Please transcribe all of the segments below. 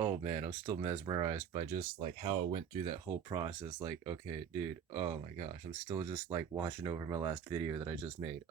Oh man, I'm still mesmerized by just like how I went through that whole process. Like, okay, dude, oh my gosh, I'm still just like watching over my last video that I just made.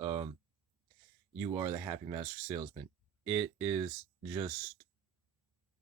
You are the happy master salesman. It is just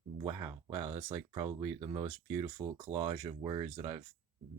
wow, wow. That's like probably the most beautiful collage of words that I've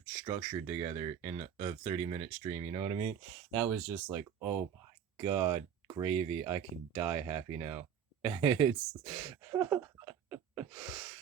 structured together in a 30-minute stream. You know what I mean? That was just like, oh my god, gravy. I could die happy now. It's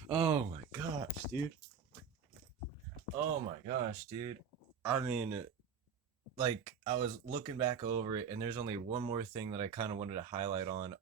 oh my gosh, dude. Oh my gosh, dude. I mean, like I was looking back over it and there's only one more thing that I kind of wanted to highlight on.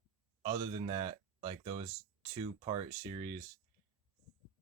Other than that, like those two-part series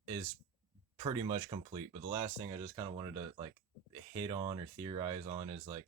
is pretty much complete. But the last thing I just kind of wanted to like hit on or theorize on is like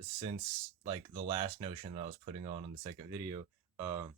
since like the last notion that I was putting on in the second video, um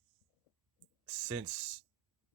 since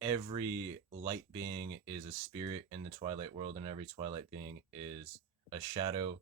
every light being is a spirit in the Twilight world and every Twilight being is a shadow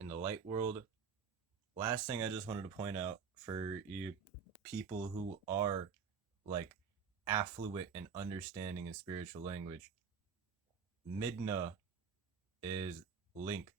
in the light world. Last thing I just wanted to point out for you people who are like affluent and understanding in spiritual language, Midna is Link.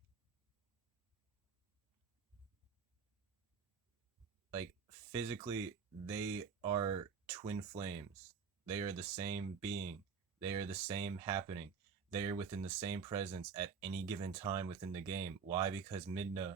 Like physically, they are twin flames. They are the same being. They are the same happening. They are within the same presence at any given time within the game. Why? Because Midna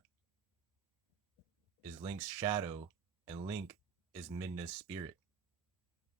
is Link's shadow and Link is Midna's spirit.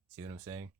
See what I'm saying?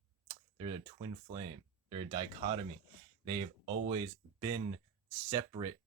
They're a twin flame. They're a dichotomy. They've always been separate,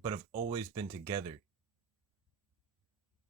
but have always been together.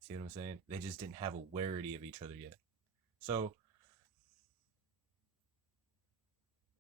See what I'm saying? They just didn't have awareness of each other yet. So,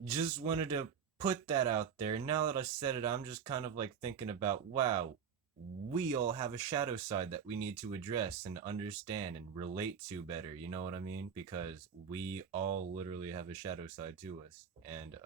just wanted to put that out there. Now that I said it, I'm just kind of like thinking about, wow, we all have a shadow side that we need to address and understand and relate to better. You know what I mean? Because we all literally have a shadow side to us. And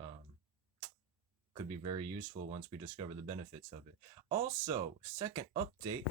could be very useful once we discover the benefits of it. Also, second update,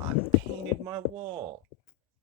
I painted my wall.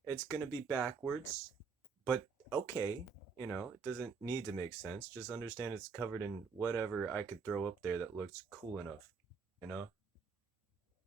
It's gonna be backwards, but okay, it doesn't need to make sense. Just understand it's covered in whatever I could throw up there that looks cool enough, you know?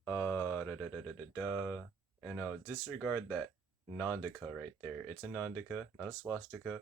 Da da da da da da. And disregard that Nandika right there. It's a Nandika, not a swastika.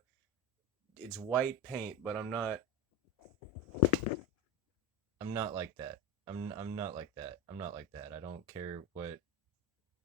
It's white paint, but I'm not like that. I'm not like that. I'm not like that. I don't care what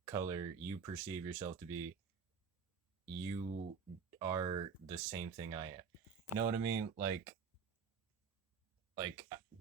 color you perceive yourself to be. You are the same thing I am. You know what I mean?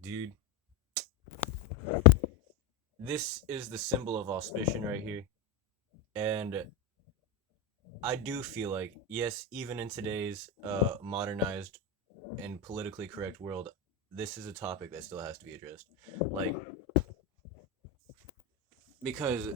Dude, this is the symbol of auspicion right here. And I do feel like, yes, even in today's modernized and politically correct world, this is a topic that still has to be addressed. Like, because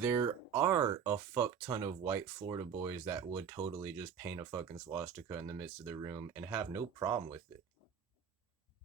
there are a fuck ton of white Florida boys that would totally just paint a fucking swastika in the midst of the room and have no problem with it.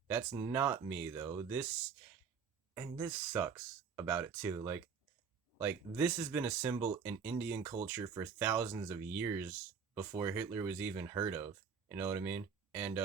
That's not me though. This sucks about it too. Like this has been a symbol in Indian culture for thousands of years before Hitler was even heard of. You know what I mean? And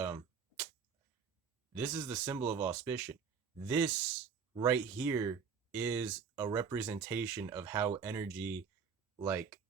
this is the symbol of auspicion. This right here is a representation of how energy like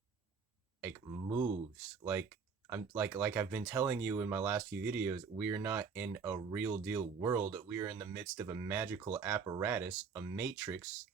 moves. Like I've been telling you in my last few videos, we are not in a real deal world. We are in the midst of a magical apparatus, a matrix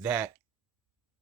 that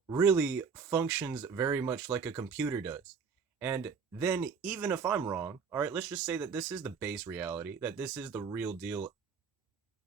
really functions very much like a computer does. And then, even if I'm wrong, all right, let's just say that this is the base reality, that this is the real deal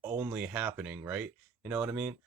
only happening, right? You know what I mean?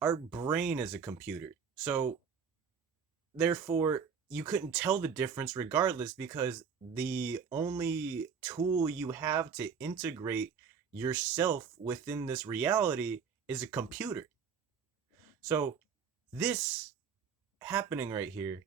Our brain is a computer. So, therefore, you couldn't tell the difference regardless because the only tool you have to integrate yourself within this reality is a computer. So, this happening right here,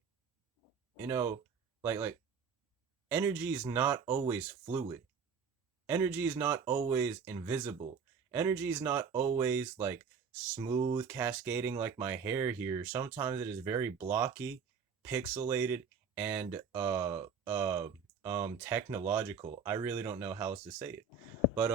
you know, like energy is not always fluid. Energy is not always invisible. Energy is not always like smooth cascading like my hair here. Sometimes it is very blocky, pixelated, and technological. I really don't know how else to say it. But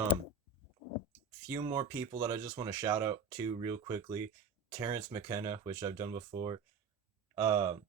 few more people that I just want to shout out to real quickly. Terrence McKenna, which I've done before. Um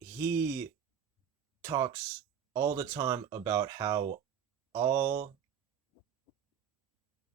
he talks all the time about how all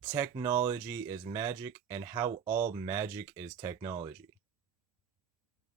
technology is magic and how all magic is technology.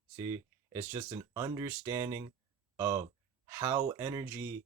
See, it's just an understanding of how energy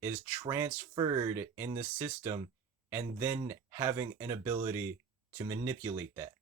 is transferred in the system and then having an ability to manipulate that,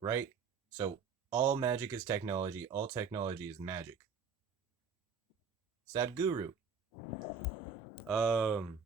right? So all magic is technology, all technology is magic. Sadhguru, um,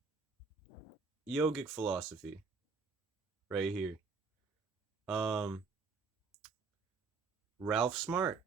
yogic philosophy, right here. Um, Ralph Smart,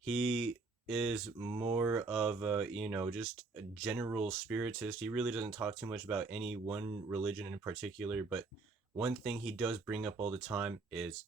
he is more of a, just a general spiritist. He really doesn't talk too much about any one religion in particular, but one thing he does bring up all the time is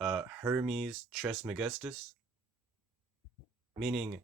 Hermes Trismegistus, meaning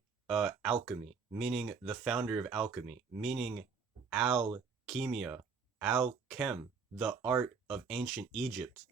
alchemy, meaning the founder of alchemy, meaning alchemia, alchem, the art of ancient Egypt,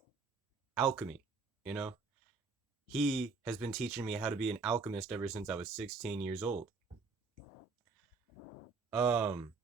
alchemy, you know? He has been teaching me how to be an alchemist ever since I was 16 years old. Um,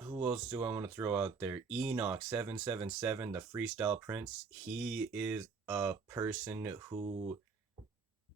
who else do I want to throw out there? Enoch 777, the freestyle prince. He is a person who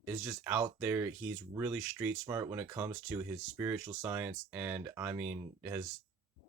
is just out there. He's really street smart when it comes to his spiritual science, and I mean, has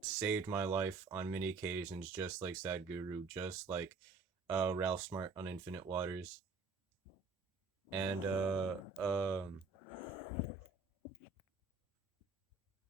saved my life on many occasions, just like Sadhguru, just like Ralph Smart on Infinite Waters. And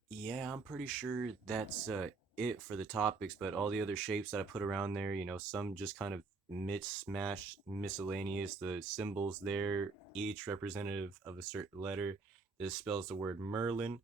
yeah, I'm pretty sure that's it for the topics, but all the other shapes that I put around there, some just kind of mismatched, miscellaneous. The symbols there, each representative of a certain letter. This spells the word Merlin.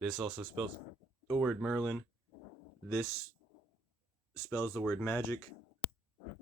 This also spells the word Merlin. This spells the word magic.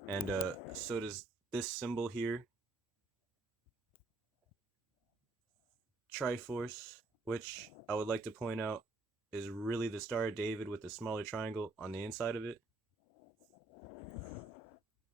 And so does this symbol here, Triforce, which I would like to point out is really the Star of David with the smaller triangle on the inside of it.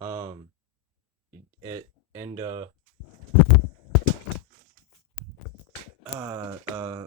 Um, it and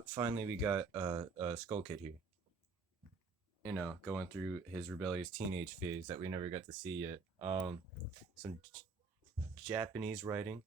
finally we got Skull Kid here. Going through his rebellious teenage phase that we never got to see yet. Some Japanese writing.